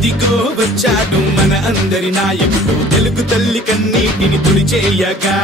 ఇదిగో వచ్చాడు మన అందరి నాయకుడు తెలుగు తల్లి కన్నీటిని తుడిచేయగా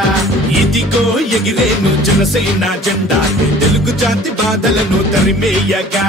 ఇదిగో ఎగిరేను జనసేన జెండా తెలుగు జాతి బాధలను తరిమేయగా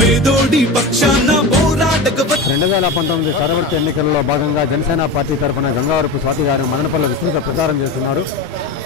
పేదోడి పక్షాన పోరాటక 2019 సార్వత్రిక ఎన్నికల్లో భాగంగా జనసేన పార్టీ తరఫున గంగావరపు స్వాతి గారు మదనపల్లి విస్తృత ప్రచారం చేస్తున్నారు.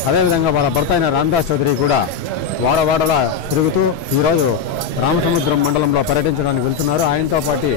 అదేవిధంగా వాళ్ళ భర్త అయిన రామదాస్ చౌదరి కూడా వాడవాడలా తిరుగుతూ ఈరోజు రామసముద్రం మండలంలో పర్యటించడానికి వెళ్తున్నారు. ఆయనతో పాటు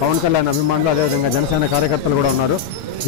పవన్ కళ్యాణ్ అభిమానులు అదేవిధంగా జనసేన కార్యకర్తలు కూడా ఉన్నారు.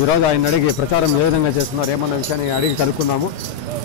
ఈరోజు ఆయన అడిగి ప్రచారం ఏ విధంగా చేస్తున్నారు ఏమన్న విషయాన్ని అడిగి కనుక్కుందాము.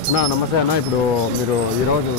అన్నా నమస్తే అన్న, ఇప్పుడు మీరు ఈరోజు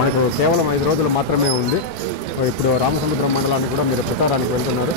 మనకు కేవలం 5 రోజులు మాత్రమే ఉంది. ఇప్పుడు రామసముద్రం మండలానికి కూడా మీరు ప్రచారానికి వెళ్తున్నారు.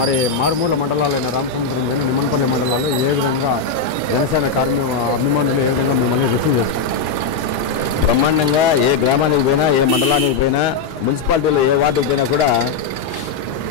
మరి మారుమూల మండలాలైన రామసముద్రం కానీ నిమ్మనపల్లి మండలాల్లో ఏ విధంగా జనసేన అభిమానులు ఏ విధంగా మిమ్మల్ని రిసీవ్ చేస్తారు? బ్రహ్మాండంగా ఏ గ్రామానికి పోయినా ఏ మండలానికి పోయినా మున్సిపాలిటీలో ఏ వార్డుకి పోయినా కూడా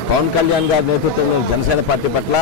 పవన్ కళ్యాణ్ గారి నేతృత్వంలో జనసేన పార్టీ పట్ల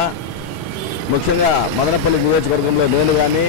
ముఖ్యంగా మదనపల్లి నియోజకవర్గంలో నేను కానీ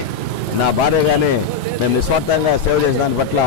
నా భార్య కానీ మేము నిస్వార్థంగా సేవ చేసిన దాని పట్ల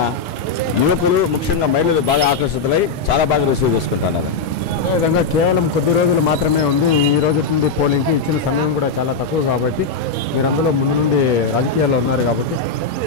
యువకులు ముఖ్యంగా మహిళలు బాగా ఆకర్షితులై చాలా బాగా రిసీవ్ చేసుకుంటున్నారు. అదేవిధంగా కేవలం కొద్ది రోజులు మాత్రమే ఉంది. ఈ రోజు నుండి పోలింగ్కి ఇచ్చిన సమయం కూడా చాలా తక్కువ కాబట్టి మీరు అందులో ముందు నుండి రాజకీయాల్లో ఉన్నారు కాబట్టి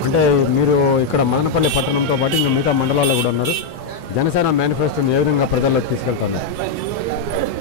అంటే మీరు ఇక్కడ మదనపల్లి పట్టణంతో పాటు ఇంకా మిగతా మండలాల్లో కూడా ఉన్నారు. జనసేన మేనిఫెస్టోని ఏ విధంగా ప్రజల్లోకి తీసుకెళ్తున్నారు?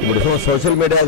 ఇప్పుడు సోషల్ మీడియా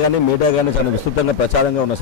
కానీ చాలా విస్తృతంగా ప్రచారంగా ఉన్న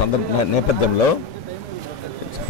నేపథ్యంలో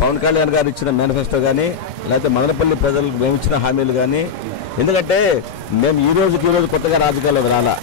పవన్ కళ్యాణ్ గారు ఇచ్చిన మేనిఫెస్టో కానీ లేకపోతే మదనపల్లి ప్రజలకు మేము ఇచ్చిన హామీలు కానీ, ఎందుకంటే మేము ఈ రోజు కొత్తగా రాజకీయాల్లోకి రాలా.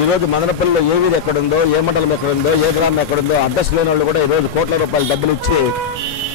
ఈరోజు మదనపల్లిలో ఏ వీధి ఎక్కడుందో, ఏ మండలం ఎక్కడుందో, ఏ గ్రామం ఎక్కడుందో అడ్రస్ లేని వాళ్ళు కూడా ఈరోజు కోట్ల రూపాయలు డబ్బులు ఇచ్చి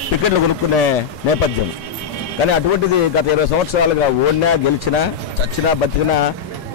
టికెట్లు కొనుక్కునే నేపథ్యం. కానీ అటువంటిది గత 20 సంవత్సరాలుగా ఓడినా గెలిచినా చచ్చినా బతికినా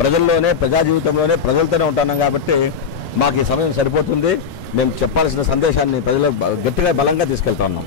ప్రజల్లోనే ప్రజా జీవితంలోనే ప్రజలతోనే ఉంటున్నాం కాబట్టి మాకు ఈ సమయం సరిపోతుంది. మేము చెప్పాల్సిన సందేశాన్ని ప్రజలు గట్టిగా బలంగా తీసుకెళ్తా ఉన్నాం.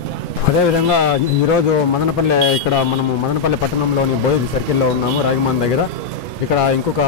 అదేవిధంగా ఈరోజు మనము మదనపల్లి పట్టణంలోని బోయి సర్కిల్లో ఉన్నాము, రాగిమాన్ దగ్గర. ఇక్కడ ఇంకొక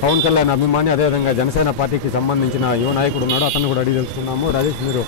పవన్ కళ్యాణ్ అభిమాని అదేవిధంగా జనసేన పార్టీకి సంబంధించిన యువ నాయకుడు ఉన్నాడు, అతను కూడా అడిగి తెలుసుకున్నాము. రాజేష్, మీరు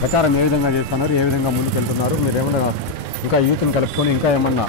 ప్రచారం ఏ విధంగా చేస్తున్నారు, ఏ విధంగా ముందుకెళ్తున్నారు? మీరు ఏమన్నా ఇంకా యూత్ని కలుపుకొని ఇంకా ఏమన్నా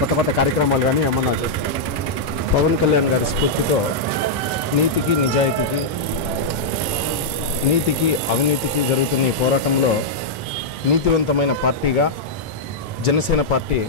కొత్త కార్యక్రమాలు కానీ ఏమన్నా చేస్తున్నారు? పవన్ కళ్యాణ్ గారి స్ఫూర్తితో నీతికి నీతికి అవినీతికి జరుగుతున్న ఈ పోరాటంలో నీతివంతమైన పార్టీగా జనసేన పార్టీ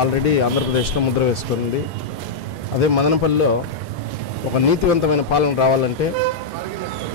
ఆల్రెడీ ఆంధ్రప్రదేశ్లో ముద్ర వేసుకుంది. అదే మదనపల్లిలో ఒక నీతివంతమైన పాలన రావాలంటే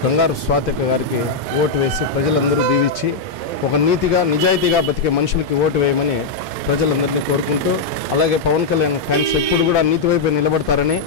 గంగారు స్వాతిక గారికి ఓటు వేసి ప్రజలందరూ దీవించి ఒక నీతిగా నిజాయితీగా బతికే మనుషులకి ఓటు వేయమని ప్రజలందరినీ కోరుకుంటూ, అలాగే పవన్ కళ్యాణ్ ఫ్యాన్స్ ఎప్పుడు కూడా నీతి వైపు నిలబడతారని,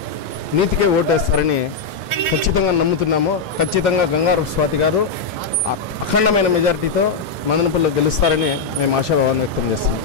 నీతికే ఓటేస్తారని ఖచ్చితంగా నమ్ముతున్నాము. ఖచ్చితంగా గంగారు స్వాతి గారు అఖండమైన మెజారిటీతో మదనపల్లిలో గెలుస్తారని మేము ఆశాభావాన్ని వ్యక్తం చేస్తున్నాం.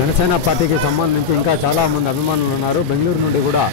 జనసేన పార్టీకి సంబంధించి ఇంకా చాలామంది అభిమానులు ఉన్నారు. బెంగళూరు నుండి కూడా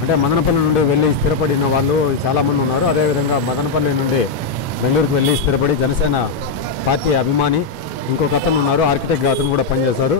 అంటే మదనపల్లి నుండి వెళ్ళి స్థిరపడిన వాళ్ళు చాలామంది ఉన్నారు. అదేవిధంగా మదనపల్లి నుండి బెంగళూరుకు వెళ్ళి స్థిరపడి జనసేన పార్టీ అభిమాని ఇంకొక అతను ఉన్నారు, ఆర్కిటెక్ట్ అతను కూడా పనిచేశారు.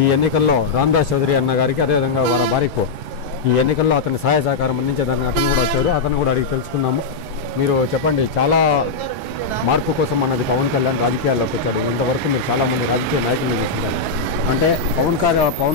ఈ ఎన్నికల్లో రామదాస్ చౌదరి అన్న గారికి అదేవిధంగా వాళ్ళ భార్యకు ఈ ఎన్నికల్లో అతని సహాయ సహకారం అందించేదానికి అతను కూడా వచ్చారు. అతను కూడా అడిగి తెలుసుకున్నాము. మీరు చెప్పండి, చాలా మార్పు కోసం అన్నది పవన్ కళ్యాణ్ రాజకీయాల్లోకి వచ్చాడు. ఇంతవరకు మీరు చాలామంది రాజకీయ నాయకులు చూస్తున్నారు. అంటే పవన్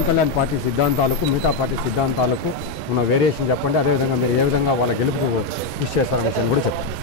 కళ్యాణ్ పార్టీ సిద్ధాంతాలకు మిగతా పార్టీ సిద్ధాంతాలకు ఉన్న వేరియేషన్ చెప్పండి. అదేవిధంగా మీరు ఏ విధంగా వాళ్ళ గెలుపుకు కృషి చేస్తారనే కూడా చెప్పండి.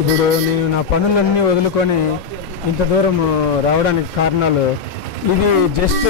ఇప్పుడు నేను నా పనులన్నీ వదులుకొని ఇంత దూరం రావడానికి కారణాలు, ఇది జస్ట్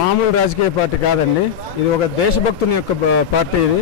మామూలు రాజకీయ పార్టీ కాదండి. ఇది ఒక దేశభక్తుని యొక్క పార్టీ. ఇది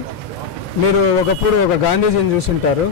మీరు ఒకప్పుడు ఒక గాంధీజీని చూసింటారు.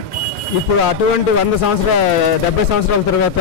ఇప్పుడు అటువంటి 70 సంవత్సరాల తర్వాత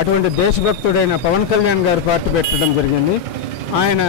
అటువంటి దేశభక్తుడైన పవన్ కళ్యాణ్ గారి పార్టీ పెట్టడం జరిగింది. ఆయన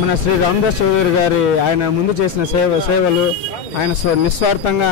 మన శ్రీ రామదాస్ చౌదరి గారి ఆయన ముందు చేసిన సేవలు, ఆయన నిస్వార్థంగా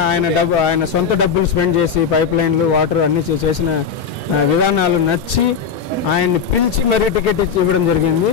ఆయన సొంత డబ్బులు స్పెండ్ చేసి పైప్ లైన్లు వాటర్ అన్నీ చేసిన విధానాలు నచ్చి ఆయన్ని పిలిచి మరీ టికెట్ ఇచ్చి ఇవ్వడం జరిగింది.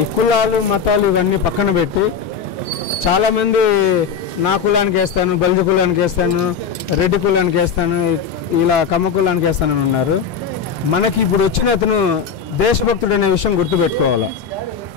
ఈ కులాలు మతాలు ఇవన్నీ పక్కన పెట్టి చాలామంది నా కులానికి వేస్తాను, బలిజ కులానికి వేస్తాను, రెడ్డి కులానికి వేస్తాను, ఇలా కమ్మ కులానికి వేస్తానని ఉన్నారు. మనకి ఇప్పుడు వచ్చిన అతను దేశభక్తుడు అనే విషయం గుర్తుపెట్టుకోవాలి.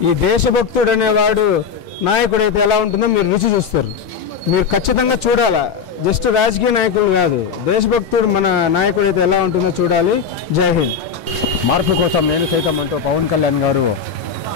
ఈ దేశభక్తుడు అనేవాడు నాయకుడైతే ఎలా ఉంటుందో మీరు రుచి చూస్తారు. మీరు ఖచ్చితంగా చూడాలా, జస్ట్ రాజకీయ నాయకులు కాదు, దేశభక్తుడు మన నాయకుడైతే ఎలా ఉంటుందో చూడాలి. జై హింద్. మార్పు కోసం నేను సైతం అంటూ పవన్ కళ్యాణ్ గారు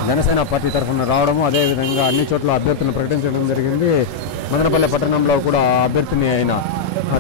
జనసేన పార్టీ తరఫున రావడము, అదేవిధంగా అన్ని చోట్ల అభ్యర్థులను ప్రకటించడం జరిగింది. మదనపల్లి పట్టణంలో కూడా అభ్యర్థిని అయిన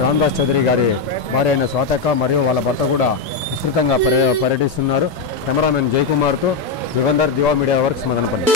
రామదాస్ చౌదరి గారి భార్య అయిన స్వాతక్క మరియు వాళ్ళ భర్త కూడా విస్తృతంగా పర్యటిస్తున్నారు. కెమెరామెన్ జయకుమార్తో యుగంధర్, దివా మీడియా వర్క్స్, మదనపల్లి.